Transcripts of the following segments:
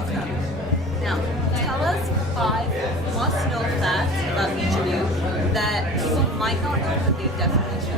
welcome. Now, tell us 5 must-know facts about each of you that people might not know, but they definitely should.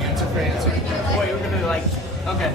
Answer for answer. Wait, we're gonna like, okay.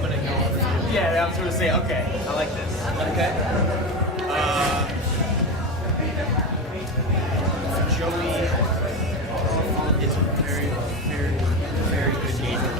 Yeah, I was gonna say, okay, I like this. Okay. Joey is a very, very, very good gamer.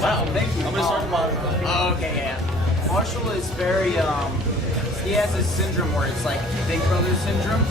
Wow, thank you. I'm gonna start the bottom. Oh, okay, yeah. Marshall is very, he has this syndrome where it's like Big Brother syndrome,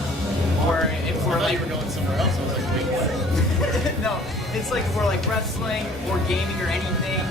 where if we're like, we're going somewhere else. I was like, wait, what? no, it's like if we're like wrestling or gaming or anything,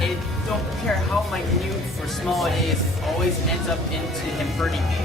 it don't care how minute or small it is, it always ends up into him hurting me.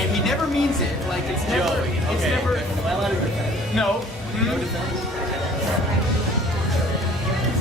And he never means it. Like it's never, Joey. it's Okay. never. Am I allowed to defend? No. No defense?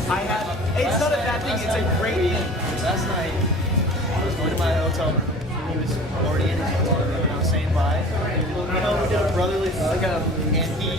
I have. It's not a bad thing. It's a great thing. Last night, I was going to my hotel room. He was already in his hotel room, and I was saying bye. You know, we did a brotherly hug, and he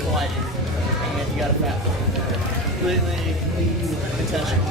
collided, and he got a fat one. Completely intentional.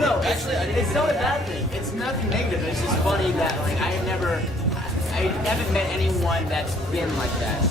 No, actually, It's not a bad thing. It's nothing negative. It's just funny that like I haven't met anyone that's been like that,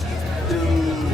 who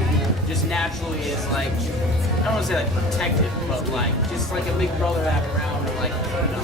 just naturally is like, I don't want to say like protective, but like just like a big brother to have around, or like, I don't know.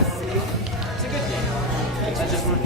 It's a good thing. That's just one.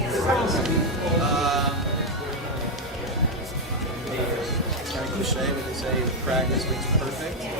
It's kind of cliche, but they say practice makes perfect. And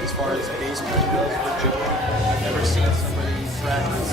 as far as baseball goes for Joey, I've never seen somebody practice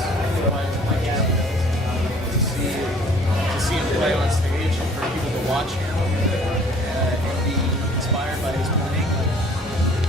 my dad does. To see him play on stage and for people to watch him and be inspired by his playing,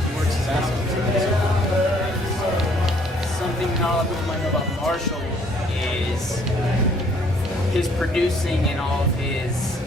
he works his ass off. Something not a lot of people might know about Marshall is his producing and all of his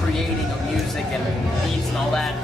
creating of music and beats and all that.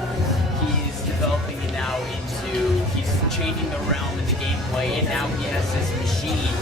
He's developing it now into, he's changing the realm in the gameplay, and now he has this machine.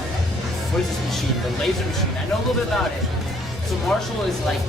What is this machine? The laser machine. I know a little bit about it. So Marshall is like,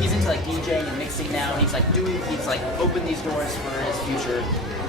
he's into like DJing and mixing now, and he's like opened these doors for his future.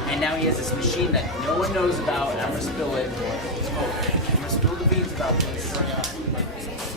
And now he has this machine that no one knows about, and I'm gonna spill it. I'm gonna spill the beans about this.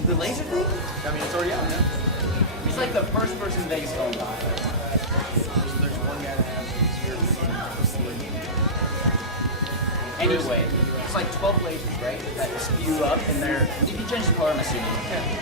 The laser thing? I mean, it's already out now. He's like the first person in Vegas going on. There's one guy that has it here. Anyway, it's like 12 lasers, right? That spew up, and they're, you can change the color, I'm assuming.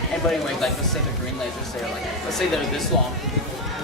And but anyway, like let's say they're green lasers, they're like, let's say they're this long,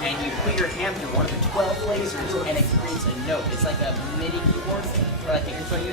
and you put your hand through one of the 12 lasers, and it creates a note. It's like a MIDI keyboard, or like it's like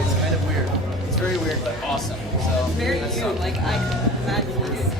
It's kind of weird. it's very weird, but awesome. So Very that's cute. something. Like I can imagine you do.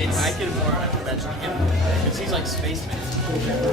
I can imagine him because he's like spaceman,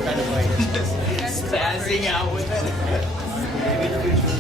kind of like Spazzing out with it. maybe in the future.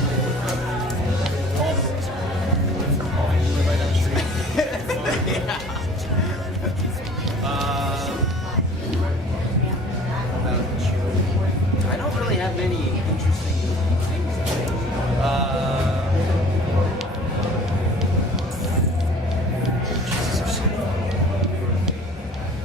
Right down the street. About you. I don't really have many interesting things.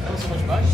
That was so much about you.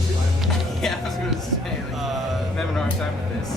Yeah, I was gonna say, like, I'm having a hard time with this.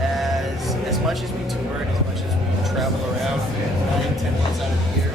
As much as we tour and as much as we travel around 9-10 months out of the year,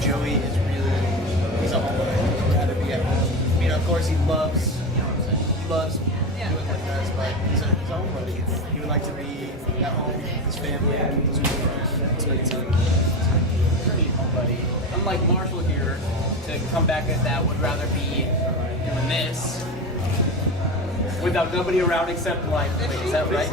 Joey is really, he's a homebody. He'd rather be at home. I mean, of course, he loves, you know what I'm saying? He loves doing what he does, but he's a homebody. He would like to be at home with his family, his friends, his team. Pretty homebody. Unlike Marshall here, to come back at that, would rather be doing this without nobody around except like, wait, is that right?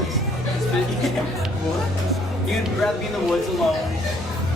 You'd rather be in the woods alone,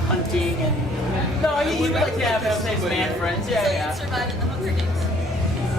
hunting and. No, you'd like to have his man friends. Yeah, So you yeah. survived in the Hunger Games.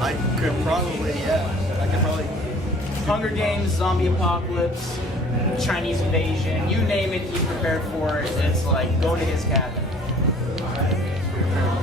I could probably, yeah. I could probably. Hunger Games, zombie apocalypse, Chinese invasion, you name it, he's prepared for it. It's like go to his cabin.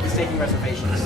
He's taking reservations.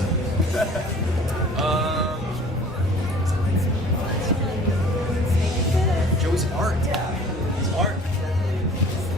Joey's art. His art.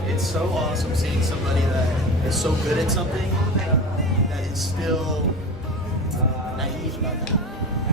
It's so awesome seeing somebody that is so good at something about that.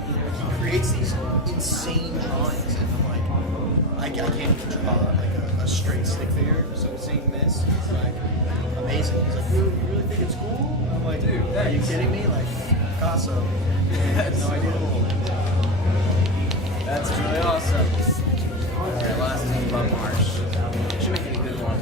He creates these insane drawings, and I'm like, I can't even draw like a straight stick figure. So seeing this is like amazing. He's like, you really think it's cool? I'm like, dude, are you kidding me? Like Picasso. That's no idea. cool. That's really awesome. Alright, last thing about Marsh. Should make it a good one.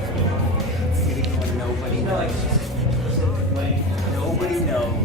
Get it going. Nobody knows. Nobody knows.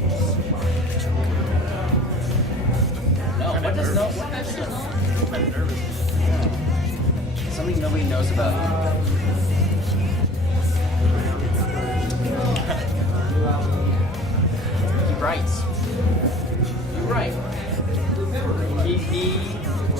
No, what does no? What does no? I'm kind of nervous. Something nobody knows about you. He writes. You write. He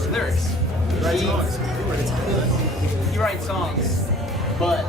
lyrics. He writes songs, but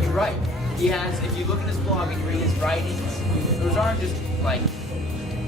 you write. He has, if you look at his blog and you read his writings, those aren't just like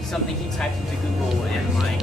something he typed into Google and like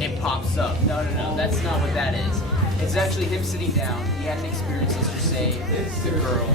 it pops up. No, that's not what that is. It's actually him sitting down. He had an experience, let's just say, with a girl,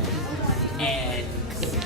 and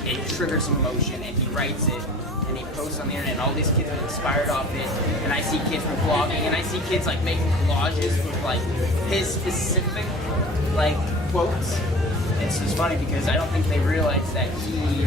it triggers some emotion, and he writes it, and he posts on the internet, and all these kids are inspired off it. And I see kids from blogging, and I see kids like making collages with like his specific like quotes. It's just funny because I don't think they realize that he,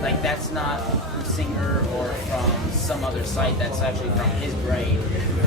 like, that's not from Singer or from some other site. That's actually from his brain,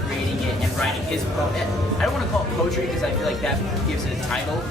creating it and writing his I don't want to call it poetry because I feel like that gives it a title,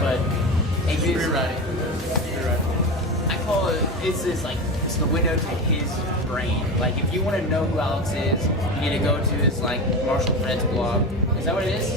but it gives Rewriting. I call it, it's the window to his brain. Like, if you want to know who Alex is, you need to go to his like Marshall Fred's blog. Is that what it is?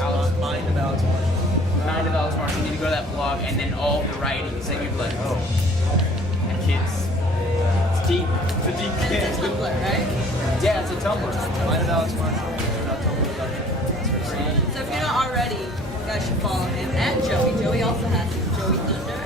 Alex, Mind of Alex Marshall. Mind of Alex Marshall. You need to go to that blog and then all the writings, and you're like, oh, and kids. It's deep. It's a deep And kid. it's a Tumblr, right? Yeah, it's a Tumblr. Mind of Alex Marshall. So if you're not already, you guys should follow him and Joey. Joey also has Joey Thunder.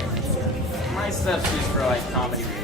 My stuff's just for like comedy relief.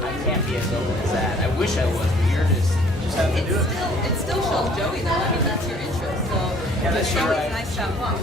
I can't be as open as that. I wish I was, but you're just have to do it. It's still show Joey though. I mean, that's your interest. So Yeah, that's Joey's right. nice shot box.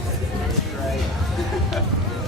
Right.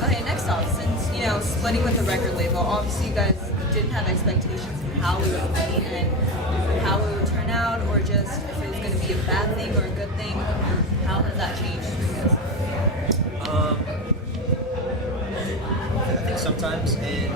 Okay, next off, since splitting with the record label, obviously you guys didn't have expectations of how we would be and how it would turn out, or just if it was going to be a bad thing or a good thing. How has that changed for you guys? I think sometimes in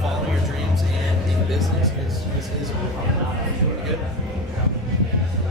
following your dreams and in business is pretty good.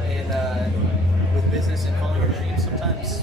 And with business and following your dreams, sometimes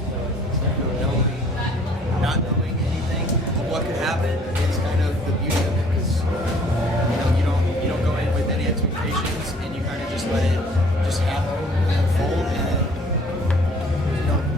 not knowing anything of what could happen is kind of the beauty of it, because you don't go in with any expectations, and you kind of just let it just happen and unfold. And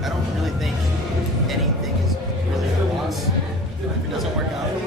I don't really think anything is really a loss. If it doesn't work out, if it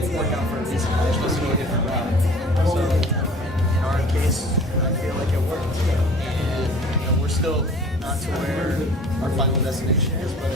didn't work out for a reason, they're supposed to go a different route. So in our case, I feel like it worked, and we're still not to where our final destination is, but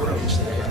we're reach there.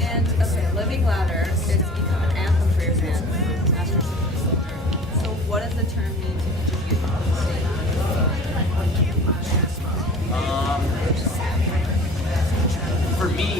And okay, Living Louder is become an anthem for your fans. So what does the term mean to each of you? For me,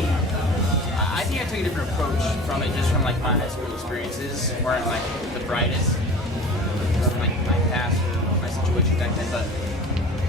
I think I took a different approach from it, just from like my high school experiences, where I'm like the brightest from like my past, my situation back then. But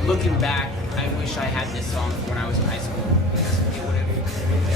looking back, I wish I had this song when I was in high school, because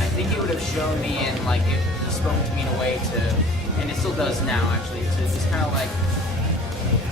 I think it would have shown me, and like it spoke to me in a way to, and it still does now actually, to just kind of like,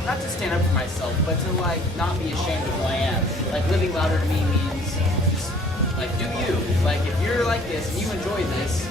not to stand up for myself, but to like not be ashamed of who I am. Like Living Louder to me means just like do you. Like if you're like this and you enjoy this,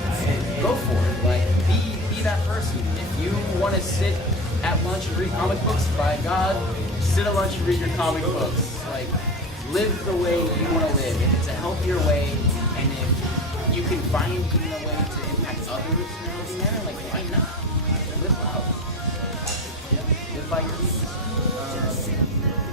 go for it. Like be that person. If you want to sit at lunch and read comic books, by God, sit at lunch and read your comic books. Like live the way you want to live. If it's a healthier way, and if you can find a way to impact others in a healthy manner, like why not? Live loud. Live by your means.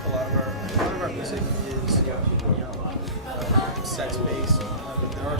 A lot of our music is sex-based, but there are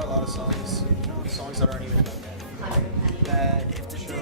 a lot of songs that aren't even that show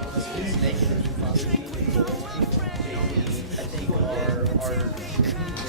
us as naked as we possibly can. I think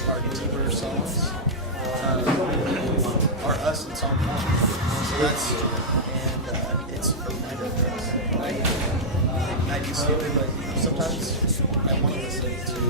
our deeper songs are us in song form. So it's for my stupid, but sometimes I want to listen to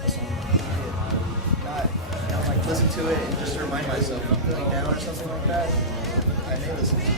a song and not, like listen to it and just remind myself if I'm feeling down or something like that. I may listen to it.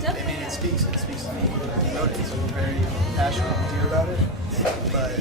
I mean, it speaks to me. You wrote it, so I'm very passionate with you about it. But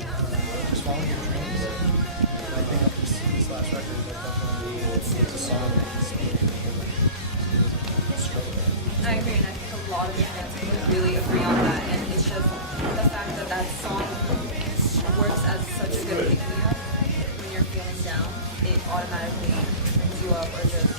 just following your dreams. And I think this last record that definitely is a song that speaks to struggle. I agree, and I think a lot of the fans would really agree on that. And it's just the fact that that song works as such a good pick-me-up when you're feeling down. It automatically brings you up or just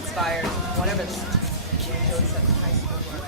inspires whatever the situation. Joey said in high school or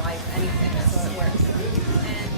life, anything. So it works. And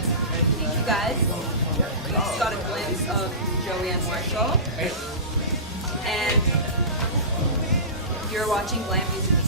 thank you guys. We just got a glimpse of Joey and Marshall. And you're watching GLAM Music Media.